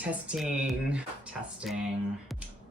Testing, testing.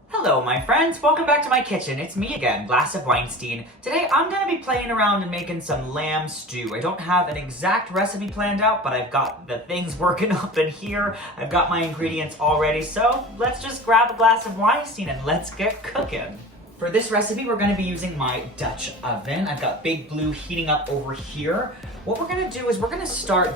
Hello, my friends. Welcome back to my kitchen. It's me again, Glass of Weinstein. Today, I'm gonna be playing around and making some lamb stew. I don't have an exact recipe planned out, but I've got the things working up in here. I've got my ingredients all ready, so let's just grab a glass of Weinstein and let's get cooking. For this recipe, we're gonna be using my Dutch oven. I've got Big Blue heating up over here. What we're gonna do is we're gonna start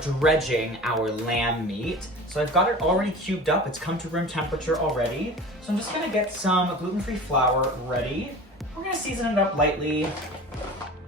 dredging our lamb meat. So I've got it already cubed up. It's come to room temperature already. So I'm just gonna get some gluten-free flour ready. We're gonna season it up lightly.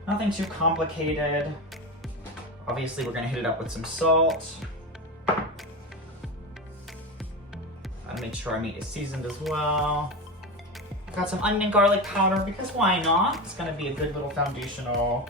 Nothing too complicated. Obviously, we're gonna hit it up with some salt. Gotta make sure our meat is seasoned as well. Got some onion and garlic powder because why not? It's gonna be a good little foundational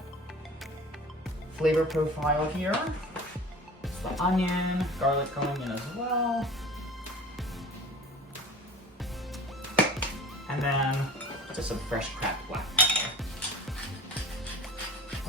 flavor profile here. The onion, garlic going in as well. And then just some fresh cracked black pepper.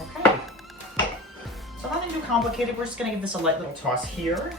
Okay. So nothing too complicated. We're just gonna give this a light little toss here.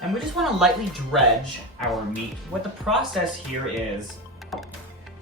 And we just wanna lightly dredge our meat. What the process here is,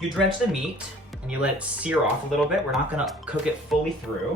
you dredge the meat and you let it sear off a little bit. We're not gonna cook it fully through.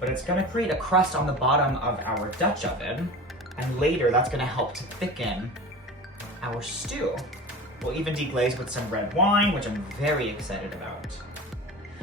But it's gonna create a crust on the bottom of our Dutch oven, and later that's gonna help to thicken our stew. We'll even deglaze with some red wine, which I'm very excited about.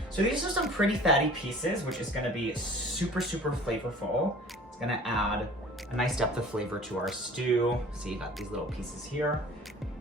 So these are some pretty fatty pieces, which is gonna be super, super flavorful. It's gonna add a nice depth of flavor to our stew. See, you got these little pieces here.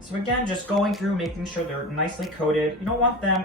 So again, just going through, making sure they're nicely coated. You don't want them,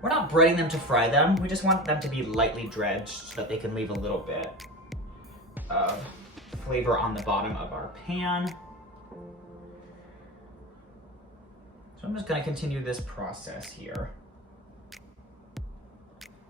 we're not breading them to fry them. We just want them to be lightly dredged so that they can leave a little bit of flavor on the bottom of our pan. So I'm just gonna continue this process here.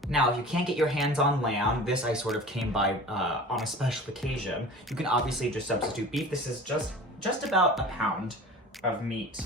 Now, if you can't get your hands on lamb, this I sort of came by on a special occasion. You can obviously just substitute beef. This is just about a pound of meat.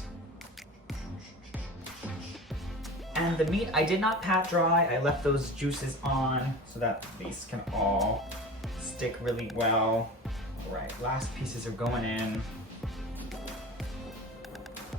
And the meat, I did not pat dry. I left those juices on so that these can all stick really well. All right, last pieces are going in.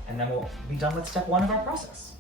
And then we'll be done with step one of our process,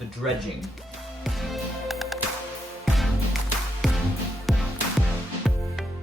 the dredging.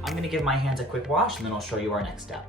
I'm gonna give my hands a quick wash and then I'll show you our next step.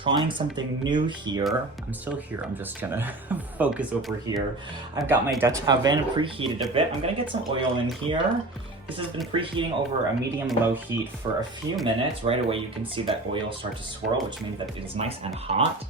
Trying something new here. I'm still here, I'm just gonna focus over here. I've got my Dutch oven preheated a bit. I'm gonna get some oil in here. This has been preheating over a medium-low heat for a few minutes. Right away you can see that oil start to swirl, which means that it is nice and hot.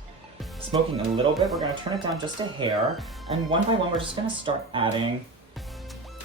Smoking a little bit, we're gonna turn it down just a hair. And one by one, we're just gonna start adding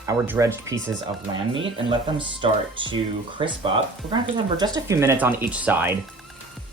our dredged pieces of lamb meat and let them start to crisp up. We're gonna cook them for just a few minutes on each side.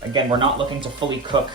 Again, we're not looking to fully cook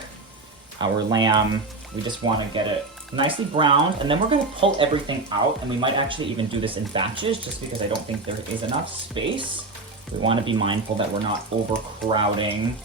our lamb. We just want to get it nicely browned, and then we're going to pull everything out, and we might actually even do this in batches just because I don't think there is enough space. We want to be mindful that we're not overcrowding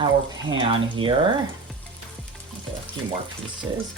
our pan here. Okay, a few more pieces.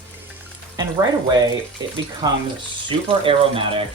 And right away, it becomes super aromatic.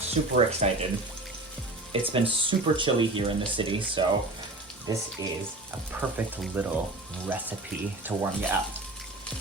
Super excited. It's been super chilly here in the city, so this is a perfect little recipe to warm you up.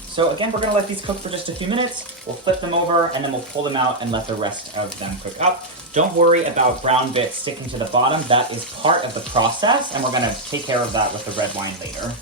So again, we're gonna let these cook for just a few minutes. We'll flip them over and then we'll pull them out and let the rest of them cook up. Don't worry about brown bits sticking to the bottom. That is part of the process, and we're gonna take care of that with the red wine later.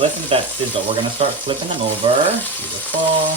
Listen to that sizzle. We're gonna start flipping them over. Beautiful.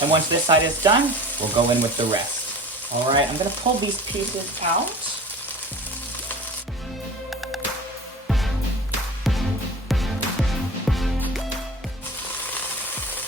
And once this side is done, we'll go in with the rest. All right, I'm gonna pull these pieces out.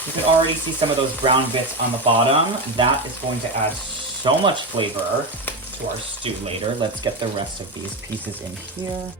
You can already see some of those brown bits on the bottom. That is going to add so much flavor to our stew later. Let's get the rest of these pieces in here.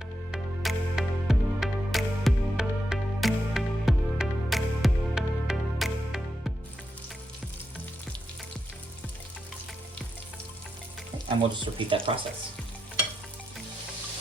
and we'll just repeat that process.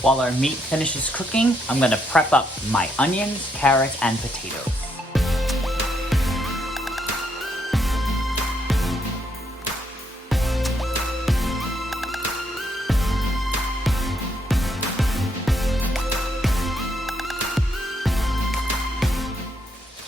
While our meat finishes cooking, I'm gonna prep up my onions, carrots, and potatoes.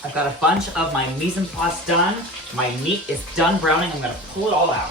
I've got a bunch of my mise en place done. My meat is done browning. I'm gonna pull it all out.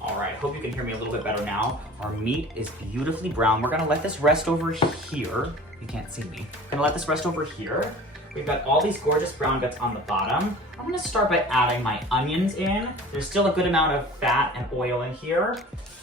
All right, hope you can hear me a little bit better now. Our meat is beautifully brown. We're gonna let this rest over here. You can't see me. Gonna let this rest over here. We've got all these gorgeous brown bits on the bottom. I'm gonna start by adding my onions in. There's still a good amount of fat and oil in here.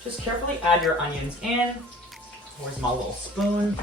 Just carefully add your onions in. Where's my little spoon?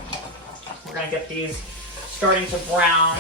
We're gonna get these starting to brown.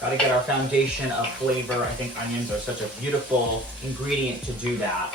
Gotta get our foundation of flavor. I think onions are such a beautiful ingredient to do that.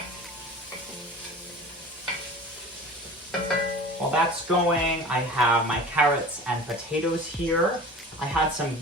While that's going, I have my carrots and potatoes here. I had some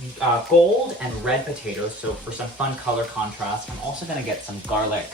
gold and red potatoes, so for some fun color contrast. I'm also gonna get some garlic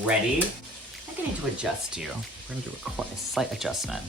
ready. I think I need to adjust you. We're gonna do a slight adjustment.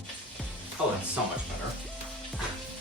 Oh, that's so much better.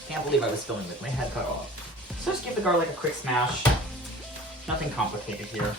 Can't believe I was filming with my head cut off. So just give the garlic a quick smash. Nothing complicated here.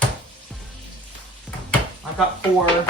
I've got 4.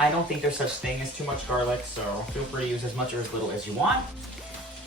I don't think there's such thing as too much garlic, so feel free to use as much or as little as you want.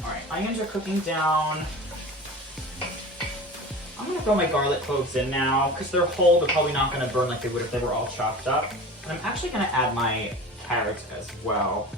All right, onions are cooking down. I'm gonna throw my garlic cloves in now. Because they're whole, they're probably not gonna burn like they would if they were all chopped up. And I'm actually gonna add my carrots as well.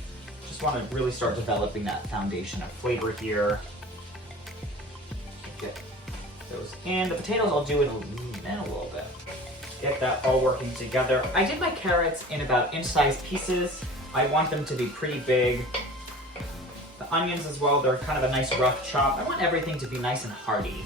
Just wanna really start developing that foundation of flavor here. Get those in. The potatoes I'll do in a little bit. Get that all working together. I did my carrots in about inch-sized pieces. I want them to be pretty big. The onions as well, they're kind of a nice rough chop. I want everything to be nice and hearty.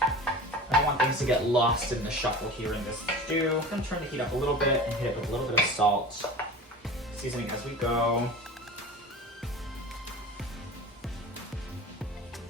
I don't want things to get lost in the shuffle here in this stew. I'm gonna turn the heat up a little bit and hit it with a little bit of salt. Seasoning as we go.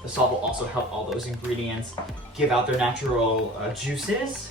The salt will also help all those ingredients give out their natural juices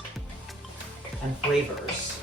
and flavors.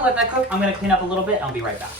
Let that cook. I'm gonna clean up a little bit and I'll be right back.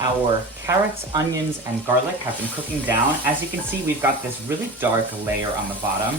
Our carrots, onions, and garlic have been cooking down. As you can see, we've got this really dark layer on the bottom.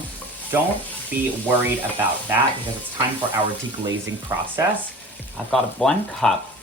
Don't be worried about that because it's time for our deglazing process. I've got 1 cup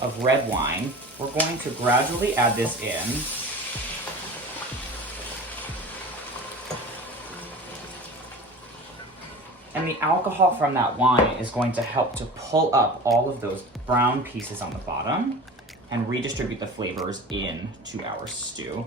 of red wine. We're going to gradually add this in. And the alcohol from that wine is going to help to pull up all of those brown pieces on the bottom and redistribute the flavors into our stew.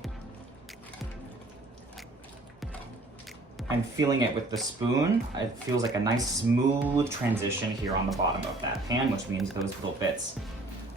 I'm feeling it with the spoon. It feels like a nice smooth transition here on the bottom of that pan, which means those little bits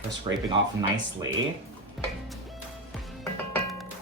are scraping off nicely.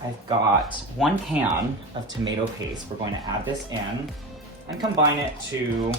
I've got 1 can of tomato paste. We're going to add this in and combine it to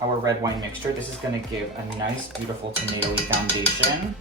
our red wine mixture. This is gonna give a nice, beautiful tomatoey foundation.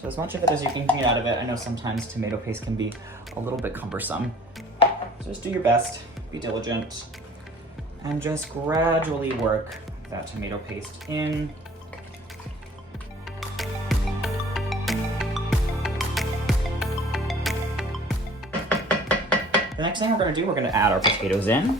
So as much of it as you can get out of it. I know sometimes tomato paste can be a little bit cumbersome. So just do your best, be diligent, and just gradually work that tomato paste in. The next thing we're gonna do, we're gonna add our potatoes in.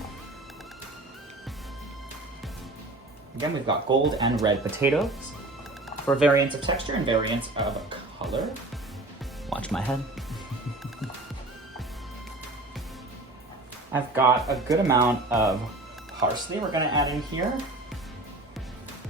Again, we've got gold and red potatoes for variance of texture and variance of color. Watch my head. I've got a good amount of parsley we're gonna add in here.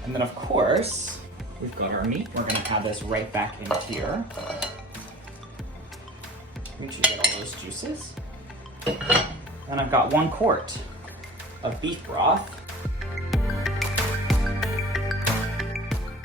And then of course, we've got our meat. We're gonna add this right back in here. Make sure you get all those juices. And I've got 1 quart of beef broth.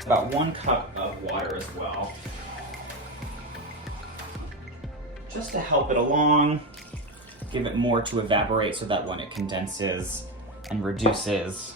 About 1 cup of water as well. just to help it along. Give it more to evaporate so that when it condenses and reduces,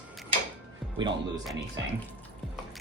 we don't lose anything.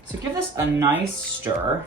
So give this a nice stir.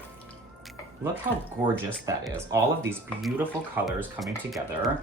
Look how gorgeous that is. All of these beautiful colors coming together.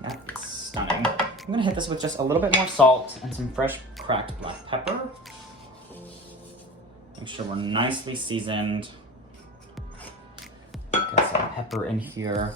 That's stunning. I'm gonna hit this with just a little bit more salt and some fresh cracked black pepper. Make sure we're nicely seasoned. Get some pepper in here.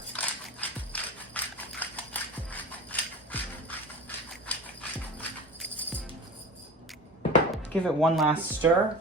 Give it one last stir.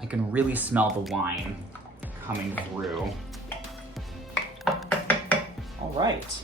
I can really smell the wine coming through. All right.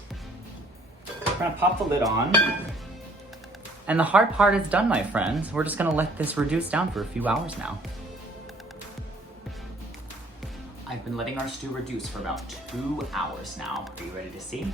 We're gonna pop the lid on. And the hard part is done, my friends. We're just gonna let this reduce down for a few hours now. I've been letting our stew reduce for about 2 hours now. Are you ready to see?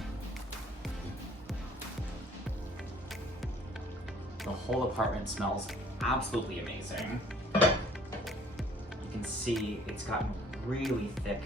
The whole apartment smells absolutely amazing. You can see it's gotten really thick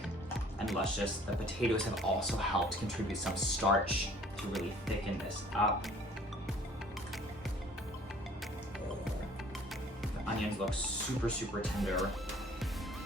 and luscious. The potatoes have also helped contribute some starch to really thicken this up. The onions look super, super tender.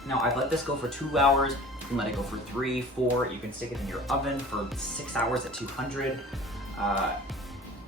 Now I've let this go for 2 hours. You can let it go for 3, 4. You can stick it in your oven for 6 hours at 200.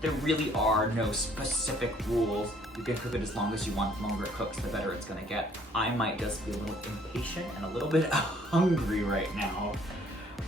There really are no specific rules. You can cook it as long as you want. The longer it cooks, the better it's gonna get. I might just be a little impatient and a little bit hungry right now.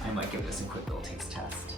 I might give this a quick little taste test.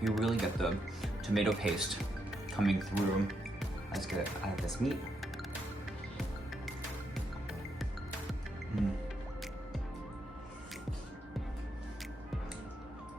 You really get the tomato paste coming through. Let's get it out of this meat.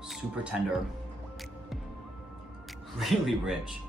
Super tender, really rich.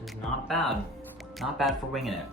Which is not bad. Not bad for winging it.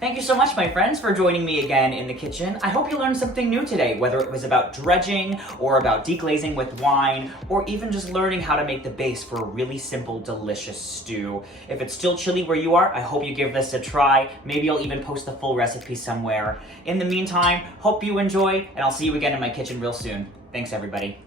Thank you so much, my friends, for joining me again in the kitchen. I hope you learned something new today, whether it was about dredging or about deglazing with wine, or even just learning how to make the base for a really simple, delicious stew. If it's still chilly where you are, I hope you give this a try. Maybe I'll even post the full recipe somewhere. In the meantime, hope you enjoy, and I'll see you again in my kitchen real soon. Thanks, everybody.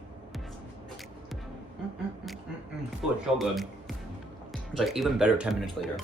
Oh, it's so good. It's like even better 10 minutes later.